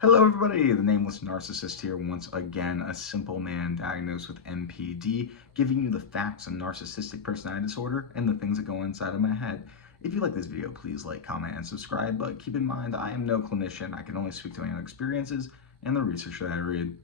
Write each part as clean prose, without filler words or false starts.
Hello everybody, the Nameless Narcissist here once again, a simple man diagnosed with NPD, giving you the facts on narcissistic personality disorder and the things that go inside of my head. If you like this video, please like, comment, and subscribe, but keep in mind I am no clinician. I can only speak to my own experiences and the research that I read.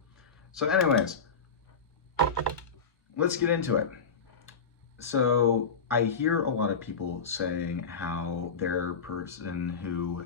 So anyways, let's get into it. So I hear a lot of people saying how they're a person who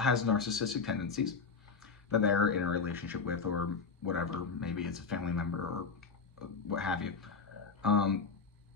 has narcissistic tendencies, that they're in a relationship with, or whatever, maybe it's a family member or what have you,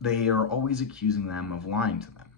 they are always accusing them of lying to them,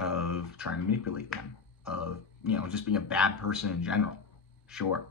of trying to manipulate them, of, just being a bad person in general. Sure.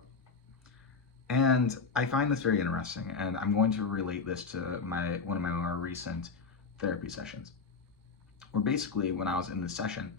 And I find this very interesting, and I'm going to relate this to one of my more recent therapy sessions, where basically when I was in this session,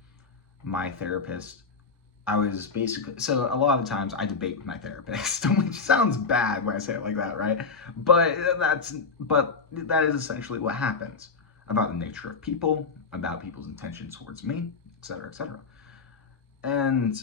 my therapist, I was basically, so a lot of the times I debate with my therapist, which sounds bad when I say it like that, right? But that is essentially what happens about the nature of people, about people's intentions towards me, etc., etc. And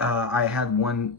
I had one,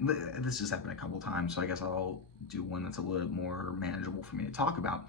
this has happened a couple times, so I guess I'll do one that's a little more manageable for me to talk about.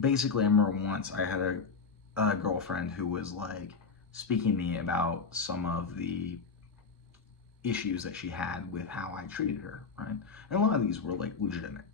Basically, I remember once I had a girlfriend who was speaking to me about some of the issues that she had with how I treated her, right? And a lot of these were legitimate,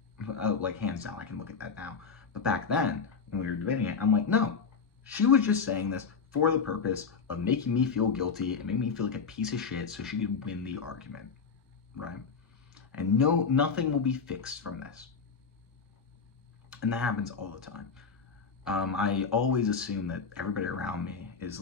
hands down, I can look at that now. But back then, when we were debating it, I'm like, no, she was just saying this for the purpose of making me feel guilty and making me feel like a piece of shit so she could win the argument, right? And nothing will be fixed from this. And that happens all the time. I always assume that everybody around me is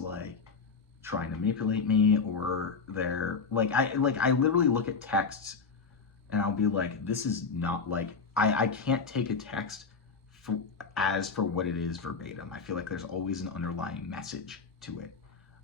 trying to manipulate me, or they're I literally look at texts and I'll be like, this is not I can't take a text for what it is verbatim. I feel like there's always an underlying message to it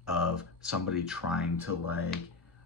of somebody trying to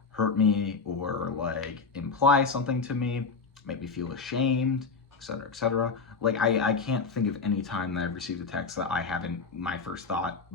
hurt me or imply something to me, make me feel ashamed, etc., etc. I can't think of any time that I've received a text that I haven't, my first thought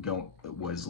was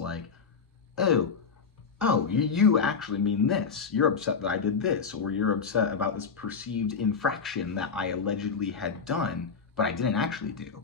oh, you actually mean this. You're upset that I did this, or you're upset about this perceived infraction that I allegedly had done, but I didn't actually do.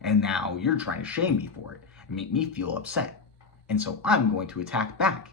And now you're trying to shame me for it and make me feel upset. And so I'm going to attack back.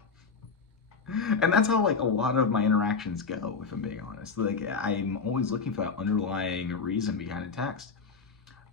And that's how a lot of my interactions go, if I'm being honest. I'm always looking for that underlying reason behind a text,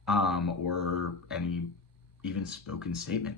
or any even spoken statement.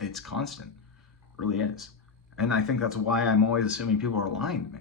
It's constant, it really is. And I think that's why I'm always assuming people are lying to me.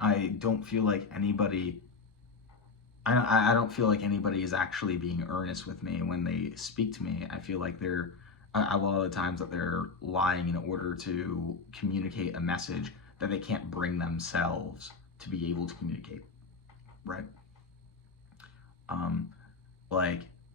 I don't feel like anybody is actually being earnest with me when they speak to me. I feel like they're a lot of the times that they're lying in order to communicate a message that they can't bring themselves to be able to communicate, right?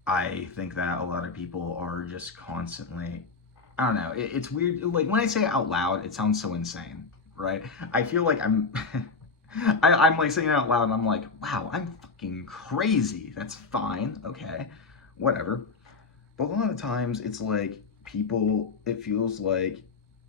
I think that a lot of people are just constantly, I don't know, it's weird. When I say it out loud, it sounds so insane, right? I feel like I'm I'm saying it out loud and I'm like, wow, I'm fucking crazy. That's fine, okay, whatever. But a lot of times it's people, it feels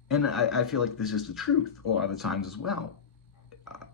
and I feel like this is the truth a lot of the times as well,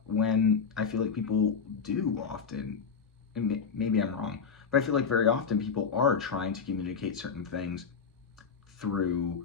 when I feel like people do often, and maybe I'm wrong, but I feel like very often people are trying to communicate certain things through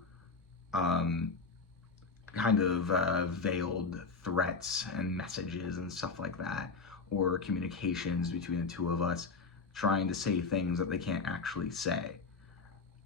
veiled threats and messages and stuff like that, or communications between the two of us, trying to say things that they can't actually say.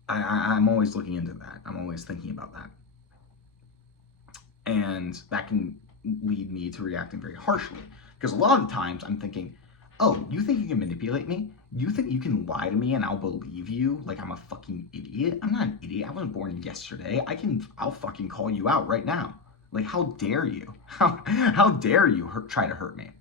I'm always looking into that. I'm always thinking about that. And that can lead me to reacting very harshly. Because a lot of the times I'm thinking, oh, you think you can manipulate me? You think you can lie to me and I'll believe you like I'm a fucking idiot? I'm not an idiot. I wasn't born yesterday. I'll fucking call you out right now. How dare you? How dare you try to hurt me?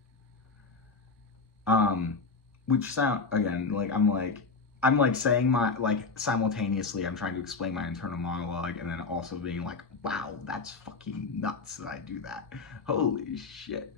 Which sound, again, I'm saying simultaneously I'm trying to explain my internal monologue and then also being wow, that's fucking nuts that I do that. Holy shit.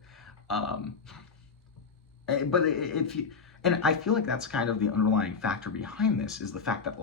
But and I feel like that's kind of the underlying factor behind this, is the fact that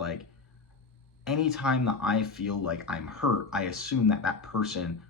anytime that I feel like I'm hurt, I assume that that person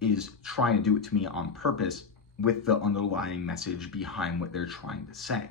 is trying to do it to me on purpose with the underlying message behind what they're trying to say,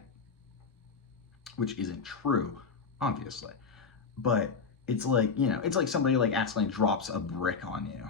which isn't true, obviously. But it's like, you know, it's like somebody like accidentally drops a brick on you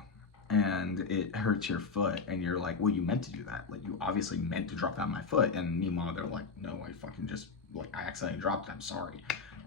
and it hurts your foot, and you're like, well, you meant to do that. Like, you obviously meant to drop that on my foot. And meanwhile, they're like, no, I fucking just, like, I accidentally dropped it, I'm sorry.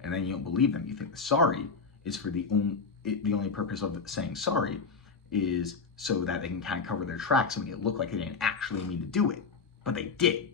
And then you don't believe them. You think the sorry is for the only purpose of saying sorry is so that they can kind of cover their tracks and make it look like they didn't actually mean to do it. But they did.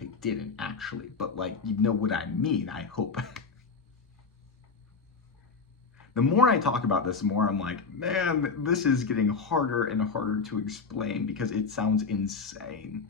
They didn't actually. But, like, you know what I mean, I hope. The more I talk about this, the more I'm like, man, this is getting harder and harder to explain because it sounds insane.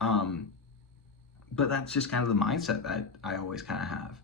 But that's just kind of the mindset that I always kind of have,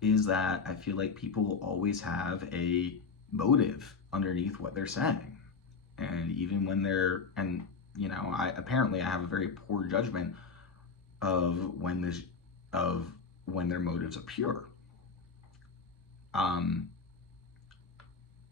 is that I feel like people always have a motive underneath what they're saying. And even when they're, and you know, I have a very poor judgment of when their motives are pure.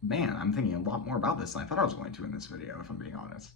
Man, I'm thinking a lot more about this than I thought I was going to in this video, if I'm being honest.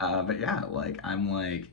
But yeah, like, I'm like,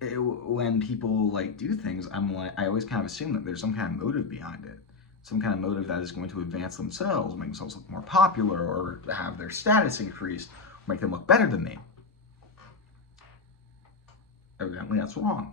when people like do things, I'm like, I always kind of assume that there's some kind of motive behind it. Some kind of motive that is going to advance themselves, make themselves look more popular, or have their status increased, or make them look better than me. Evidently, that's wrong.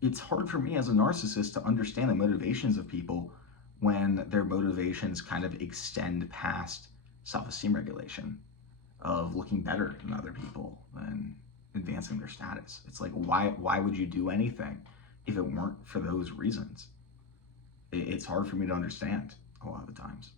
It's hard for me as a narcissist to understand the motivations of people when their motivations kind of extend past self-esteem regulation, of looking better than other people and advancing their status. It's like, why would you do anything if it weren't for those reasons? It's hard for me to understand a lot of the times.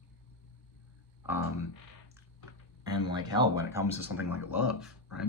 And like, hell, when it comes to something like love, right?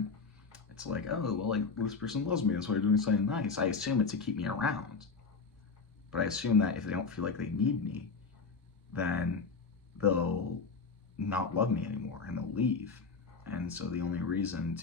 It's like, oh, well, like, this person loves me, that's why they're doing something nice. I assume it's to keep me around. But I assume that if they don't feel like they need me, then they'll not love me anymore and they'll leave. And so the only reason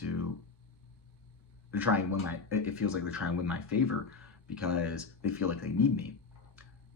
they're trying to win it feels like they're trying to win my favor because they feel like they need me.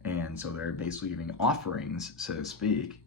And so they're basically giving offerings, so to speak,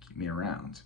to keep me around.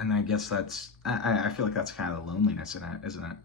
And I guess I feel like that's kind of the loneliness in it, isn't it?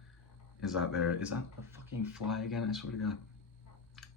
Is that a fucking fly again? I swear to God.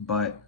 But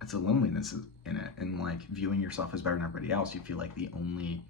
it's a loneliness in it, and like viewing yourself as better than everybody else. You feel like the only,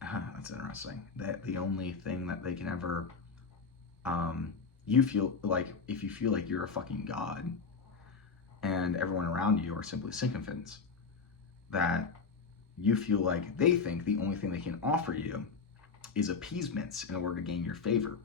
that's interesting, that the only thing that they can ever, you feel like, if you feel like you're a fucking god, and everyone around you are simply sycophants, that you feel like they think the only thing they can offer you is appeasements in order to gain your favor.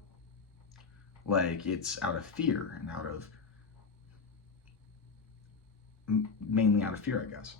Like, it's out of fear and mainly out of fear, I guess.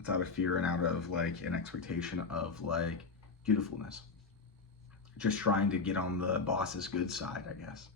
It's out of fear and out of like an expectation of like dutifulness. Just trying to get on the boss's good side, I guess.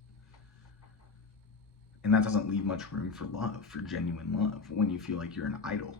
And that doesn't leave much room for love, for genuine love, when you feel like you're an idol.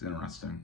It's interesting.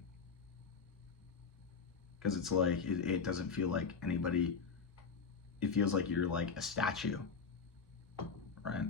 Because it's like, it doesn't feel like anybody, it feels like you're like a statue, right?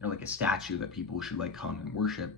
You're like a statue that people should like come and worship.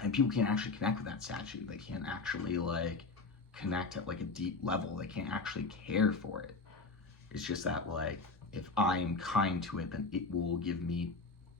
And people can't actually connect with that statue. They can't actually like connect at like a deep level. They can't actually care for it. It's just that like, if I am kind to it, then it will give me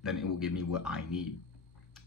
what I need.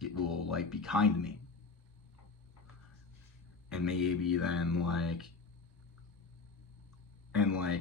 It will like be kind to me. And maybe then like,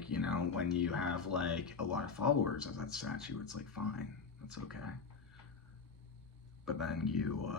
you know, when you have like a lot of followers of that statue, it's like, fine, that's okay. But then you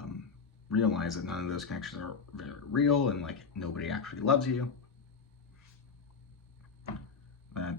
realize that none of those connections are very real, and like nobody actually loves you. That,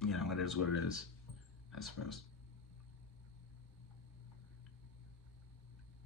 you know, it is what it is, I suppose.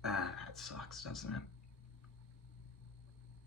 That sucks, doesn't it?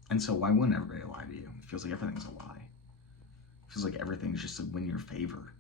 And so why wouldn't everybody lie to you? It feels like everything's a lie. It feels like everything's just to win your favor,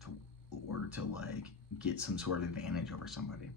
or to like get some sort of advantage over somebody.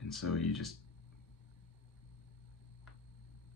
And so you just,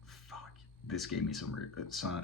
fuck, this gave me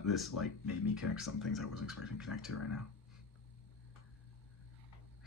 this like made me connect some things I wasn't expecting to connect to right now.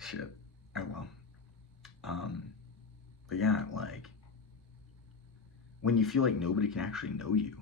shit. I will. But yeah, like, when you feel like nobody can actually know you,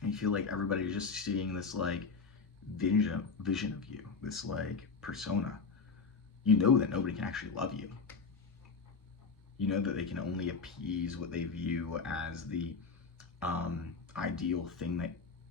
and you feel like everybody's just seeing this, like, vision of you, this, like, persona, you know that nobody can actually love you. You know that they can only appease what they view as the ideal thing that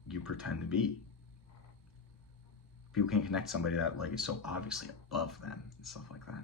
you pretend to be. People can't connect to somebody that, like, is so obviously above them and stuff like that.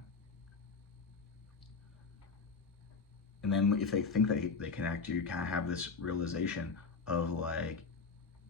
And then if they think that they connect, you kind of have this realization of, like,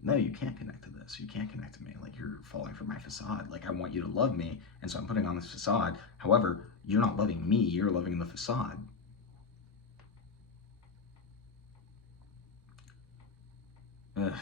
no, you can't connect to this. You can't connect to me. Like, you're falling for my facade. Like, I want you to love me, and so I'm putting on this facade. However, you're not loving me. You're loving the facade. Ugh.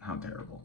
How terrible.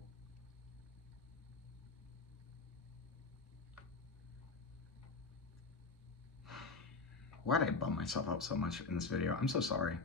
Why did I bum myself up so much in this video? I'm so sorry.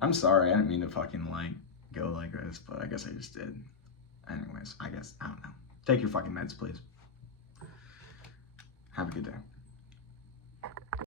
I'm sorry. I didn't mean to fucking, like, go like this, but I guess I just did. Anyways, I don't know. Take your fucking meds, please. Have a good day.